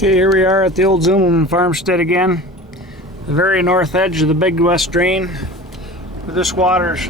Okay, here we are at the old Zimmelman farmstead again, the very north edge of the Big West Drain, where this water's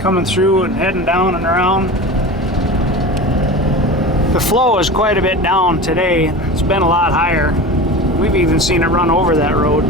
coming through and heading down and around. The flow is quite a bit down today. It's been a lot higher. We've even seen it run over that road.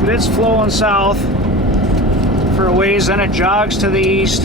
But it's flowing south for a ways, then it jogs to the east,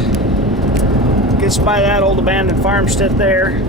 gets by that old abandoned farmstead there.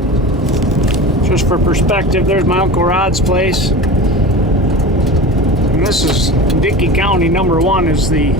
Just for perspective, there's my Uncle Rod's place. And this is Dickey County. Number 1 is the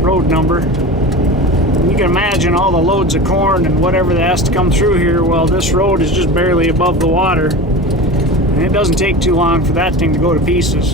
road number. And you can imagine all the loads of corn and whatever that has to come through here. Well, this road is just barely above the water. And it doesn't take too long for that thing to go to pieces.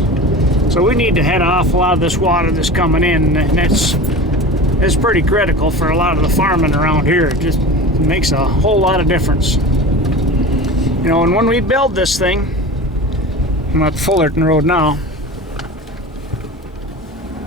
So we need to head off a lot of this water that's coming in. And it's pretty critical for a lot of the farming around here. It just makes a whole lot of difference. You know, and when we build this thing, I'm at Fullerton Road now,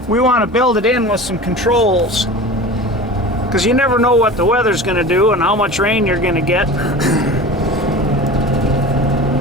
we want to build it in with some controls, because you never know what the weather's going to do and how much rain you're going to get.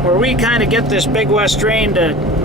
Where we kind of get this Big West Drain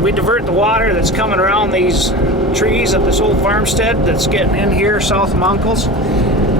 we divert the water that's coming around these trees at this old farmstead that's getting in here south of my uncle's.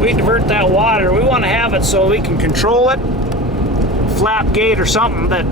We divert that water. We want to have it so we can control it, flap gate or something, that,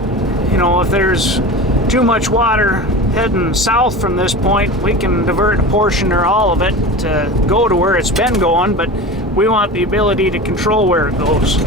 you know, if there's too much water heading south from this point, we can divert a portion or all of it to go to where it's been going, but we want the ability to control where it goes,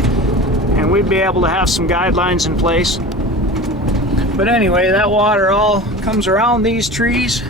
and we'd be able to have some guidelines in place. But anyway, that water all comes around these trees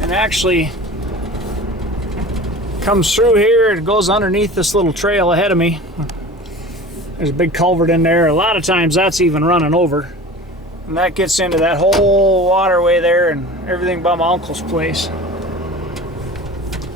and actually comes through here. It goes underneath this little trail ahead of me. There's a big culvert in there. A lot of times that's even running over. And that gets into that whole waterway there and everything by my uncle's place.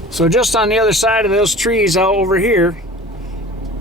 So just on the other side of those trees out over here,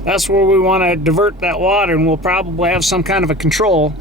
that's where we want to divert that water, and we'll probably have some kind of a control.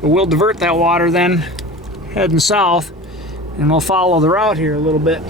But we'll divert that water then heading south, and we'll follow the route here a little bit.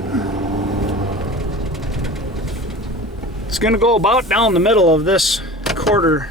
It's going to go about down the middle of this quarter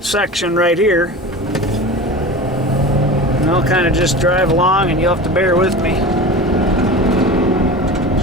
section right here, and I'll kind of just drive along and you'll have to bear with me.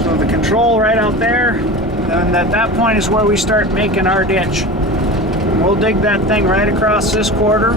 So the control right out there, and at that point is where we start making our ditch. And we'll dig that thing right across this quarter.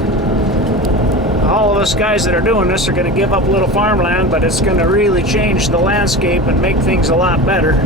All of us guys that are doing this are going to give up a little farmland, but it's going to really change the landscape and make things a lot better.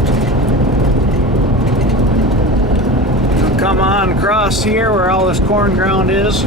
Come on across here where all this corn ground is.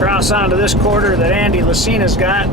Cross onto this quarter that Andy Lucina's got.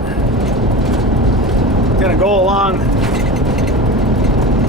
Gonna go along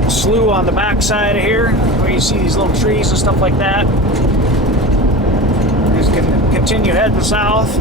the slough on the back side of here where you see these little trees and stuff like that. Just gonna continue heading south.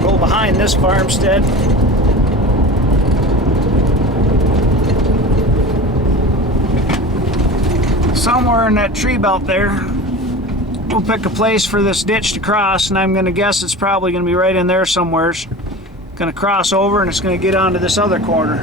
Go behind this farmstead. Somewhere in that tree belt there, we'll pick a place for this ditch to cross, and I'm going to guess it's probably going to be right in there somewhere. It's going to cross over and it's going to get onto this other corner.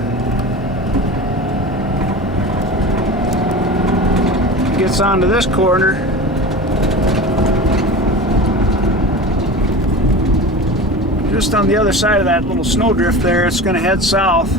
It gets onto this corner. Just on the other side of that little snowdrift there, it's going to head south.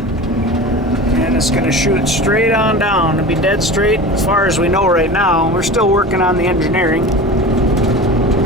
And it's going to shoot straight on down. It'll be dead straight as far as we know right now. We're still working on the engineering.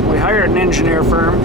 We hired an engineer firm.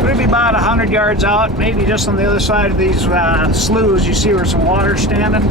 It'll be about 100 yards out, maybe just on the other side of these sloughs. You see where some water's standing?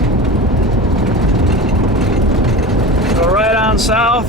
Go right on south.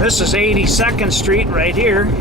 This is 82nd Street right here.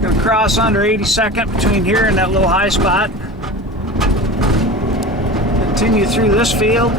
Gonna cross under 82nd between here and that little high spot. Continue through this field.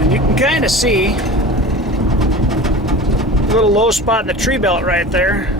And you can kind of see a little low spot in the tree belt right there.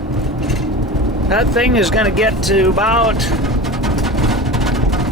That thing is gonna get to about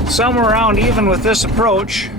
somewhere around even with this approach.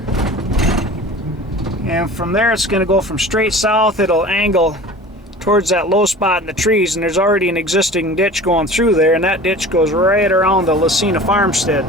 And from there it's gonna go from straight south. It'll angle towards that low spot in the trees, and there's already an existing ditch going through there, and that ditch goes right around the Lacina farmstead.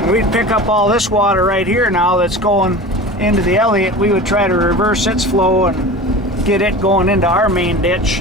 And we'd pick up all this water right here now that's going into the Elliott. We would try to reverse its flow and get it going into our main ditch.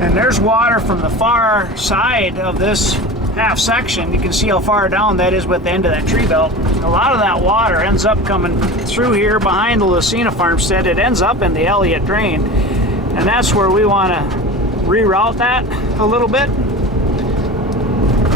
And there's water from the far side of this half section. You can see how far down that is with the end of that tree belt. A lot of that water ends up coming through here behind the Lacina farmstead. It ends up in the Elliott drain, and that's where we want to reroute that a little bit.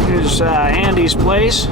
Here's Andy's place.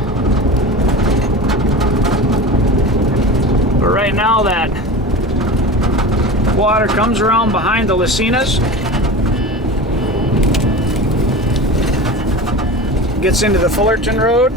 But right now that water comes around behind the Lacinas, gets into the Fullerton Road,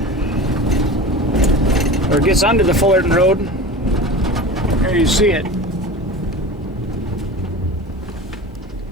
or gets under the Fullerton Road. There you see it.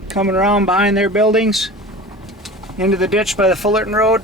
Coming around behind their buildings, into the ditch by the Fullerton Road,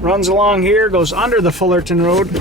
runs along here, goes under the Fullerton Road.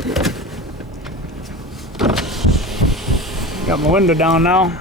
Got my window down now.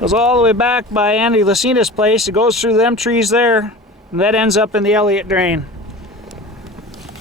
Goes all the way back by Andy Lacina's place. It goes through them trees there, and that ends up in the Elliott drain.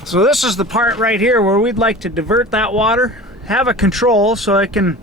So this is the part right here where we'd like to divert that water, have a control so it can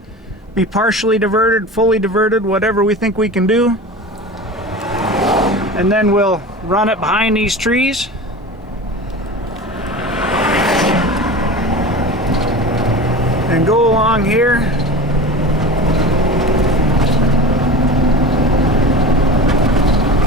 be partially diverted, fully diverted, whatever we think we can do. And then we'll run it behind these trees. And go along here.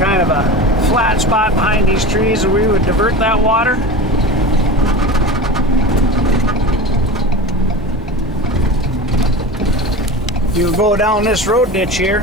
Kind of a flat spot behind these trees where we would divert that water. You go down this road ditch here.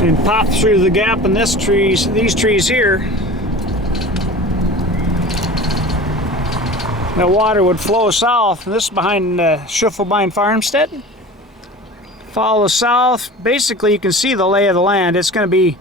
And pop through the gap in these trees here. The water would flow south. This is behind Schiffelbein farmstead. Follow south. Basically, you can see the lay of the land. It's going to be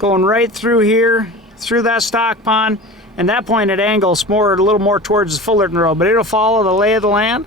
going right through here, through that stock pond. And that point it angles a little more towards the Fullerton Road, but it'll follow the lay of the land.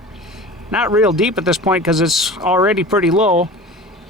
Not real deep at this point because it's already pretty low.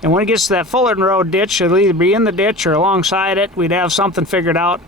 And when it gets to that Fullerton Road ditch, it'll either be in the ditch or alongside it. We'd have something figured out.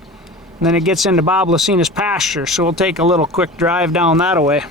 And then it gets into Bob Lacina's pasture, so we'll take a little quick drive down that way.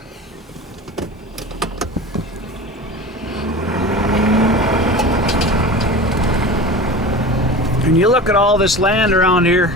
And you look at all this land around here.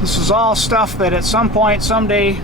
This is all stuff that at some point, someday,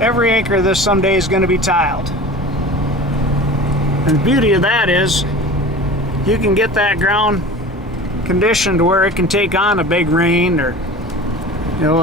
every acre of this someday is going to be tiled. And the beauty of that is you can get that ground conditioned to where it can take on a big rain, or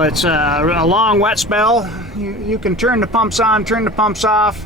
it's a long wet spell. You can turn the pumps on, turn the pumps off,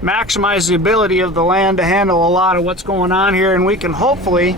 maximize the ability of the land to handle a lot of what's going on here, and we can hopefully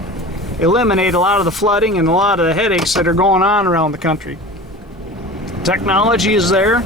eliminate a lot of the flooding and a lot of the headaches that are going on around the country. Technology is there,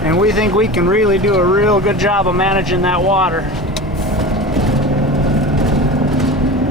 and we think we can really do a real good job of managing that water.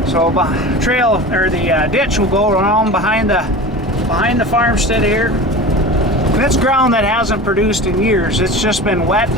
So the trail, or the ditch, will go around behind the farmstead here. And it's ground that hasn't produced in years. It's just been wet.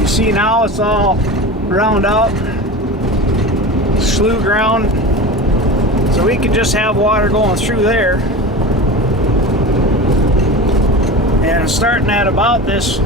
You see now it's all ground out, slough ground. So we could just have water going through there. And starting at about this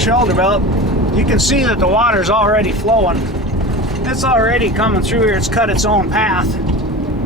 shoulder belt, you can see that the water's already flowing. It's already coming through here. It's cut its own path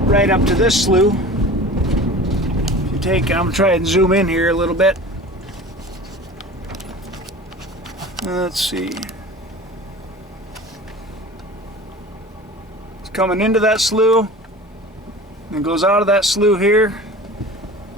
right up to this slough. If you take, I'm gonna try and zoom in here a little bit. Let's see. Coming into that slough, and goes out of that slough here,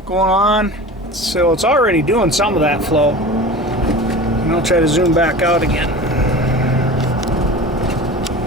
going on. So it's already doing some of that flow. And I'll try to zoom back out again.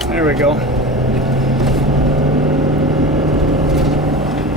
There we go.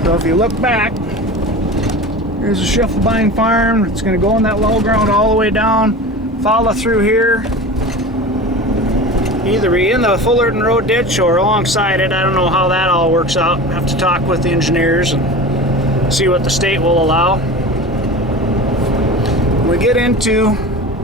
So if you look back, here's a Schiffelbein farm. It's going to go in that low ground all the way down, follow through here, either be in the Fullerton Road ditch or alongside it. I don't know how that all works out. I have to talk with the engineers and see what the state will allow. we get into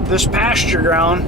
this pasture ground,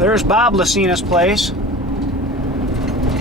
there's Bob Lucina's place.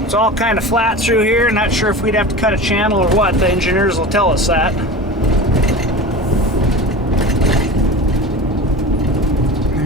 It's all kind of flat through here. Not sure if we'd have to cut a channel or what. The engineers will tell us that.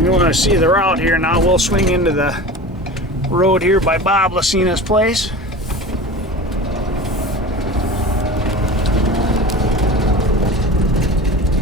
You want to see the route here now. We'll swing into the road here by Bob Lucina's place.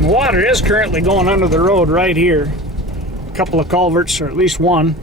The water is currently going under the road right here. A couple of culverts, or at least one.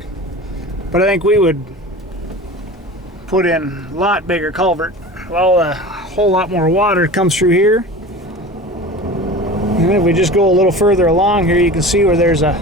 But I think we would put in a lot bigger culvert. Well, a whole lot more water comes through here. And if we just go a little further along here, you can see where there's a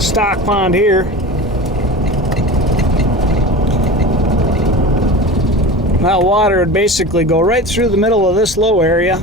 stock pond here. That water would basically go right through the middle of this low area.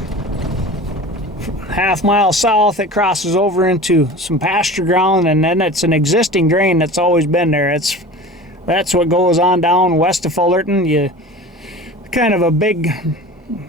Half-mile south, it crosses over into some pasture ground, and then it's an existing drain that's always been there. That's what goes on down west of Fullerton. You kind of a big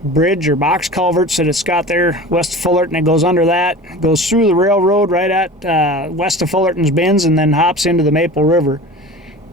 bridge or box culverts that it's got there west of Fullerton. It goes under that, goes through the railroad right at west of Fullerton's bins, and then hops into the Maple River.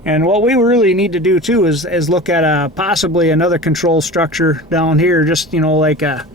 And what we really need to do too is look at possibly another control structure down here, just like a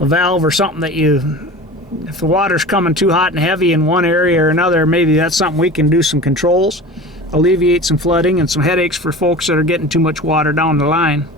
valve or something that if the water's coming too hot and heavy in one area or another, maybe that's something we can do some controls, alleviate some flooding and some headaches for folks that are getting too much water down the line.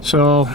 So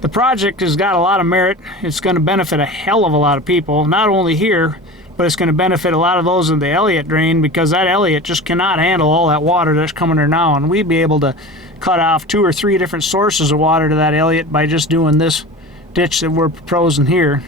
the project has got a lot of merit. It's going to benefit a hell of a lot of people, not only here, but it's going to benefit a lot of those in the Elliott drain, because that Elliott just cannot handle all that water that's coming there now, and we'd be able to cut off 2 or 3 different sources of water to that Elliott by just doing this ditch that we're proposing here.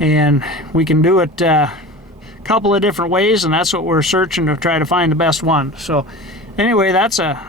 And we can do it a couple of different ways, and that's what we're searching to try to find the best one. So anyway, that's a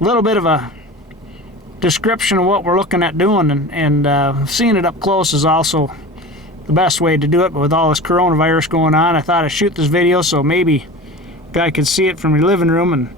little bit of a description of what we're looking at doing, and seeing it up close is also the best way to do it. But with all this coronavirus going on, I thought I'd shoot this video so maybe a guy could see it from your living room, and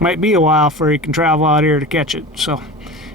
might be a while before you can travel out here to catch it. So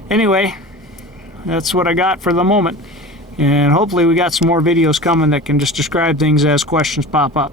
anyway, that's what I got for the moment, and hopefully we got some more videos coming that can just describe things as questions pop up.